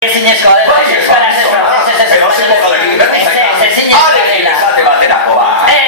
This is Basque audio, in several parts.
Ezinezkoa dela, ezinezkoa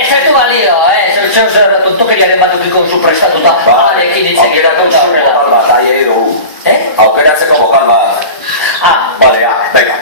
zertu balio, zer tonkeriaren batukiko zu prestatuta alekin itzek erakon zurrela. Bokal bat, ahi dugu. Aukeratzeko bokal bat. Bale, venga.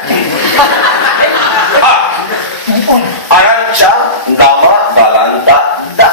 Arantxa, dama, galanta, da.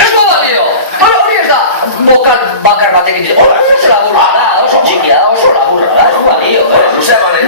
Ez du balio, hori ez da bokal bakar batekin itzek. Oso laburra da, oso txikia da, oso laburra da, ez du balio.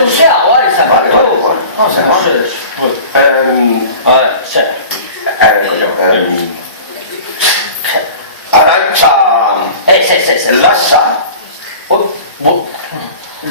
Luzeagoa izan balio. Zer? Arantxa, lasa,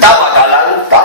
dama galanta,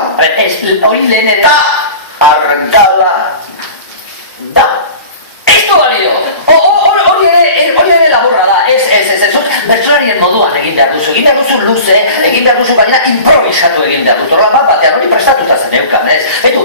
Hori lehen ere da, argala, da. ez du balio! Hori ere laburra da, ez, bertsolarien moduan egin behar duzu luze, egin behar duzu baina improvisatu egin behar dut, horrela bat batean hori prestatuta zen eukan, ez? Etu,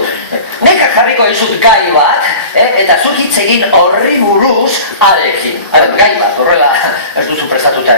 nekak jarriko izut gai bat, eta zuk hitz egin horri buruz arekin. Gai bat, horrela ez duzu prestatuta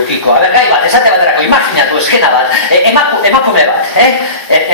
eukiko. Gai bat, esate baterako, imaginatu eskena bat, emakume bat,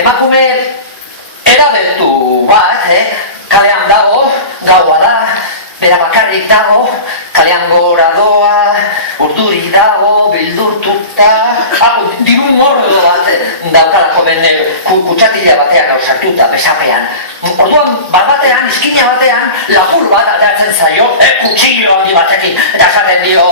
emakume erabetu bat, kalean dago, gaua da, bera bakarrik dago, kalean gora doa, urduri dago, bildurtuta, diru mordo bat daukalako bene kutsatila batean gauzartuta, besapean. Orduan, bat-batean, izkina batean, lapur bat ateratzen zaio, kutsillo handi batekin, eta esaten dio,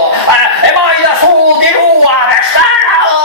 emaidazu dirua, bestanago!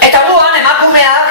Eta orduan, emakumeak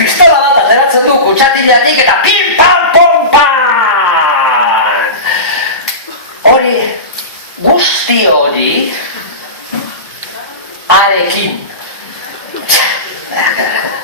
pistola bat ateratzen du kutsatilatik, eta pim-pam-pom-pam! Hori, guzti hori, arekin.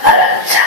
Arantxa.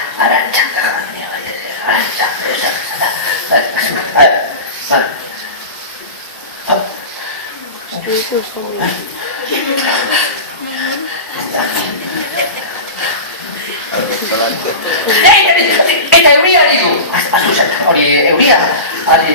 Eta euria ari du. Aztu zen, hori euria ari...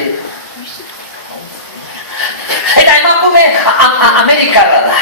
Eta emakume amerikarra da,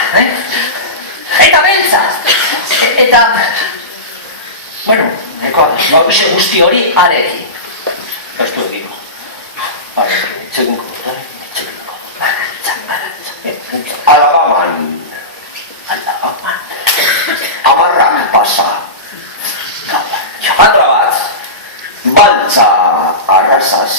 eta beltza. Eta... Bueno, guzti hori arekin. Ez du egiko. Arekin, txegunko.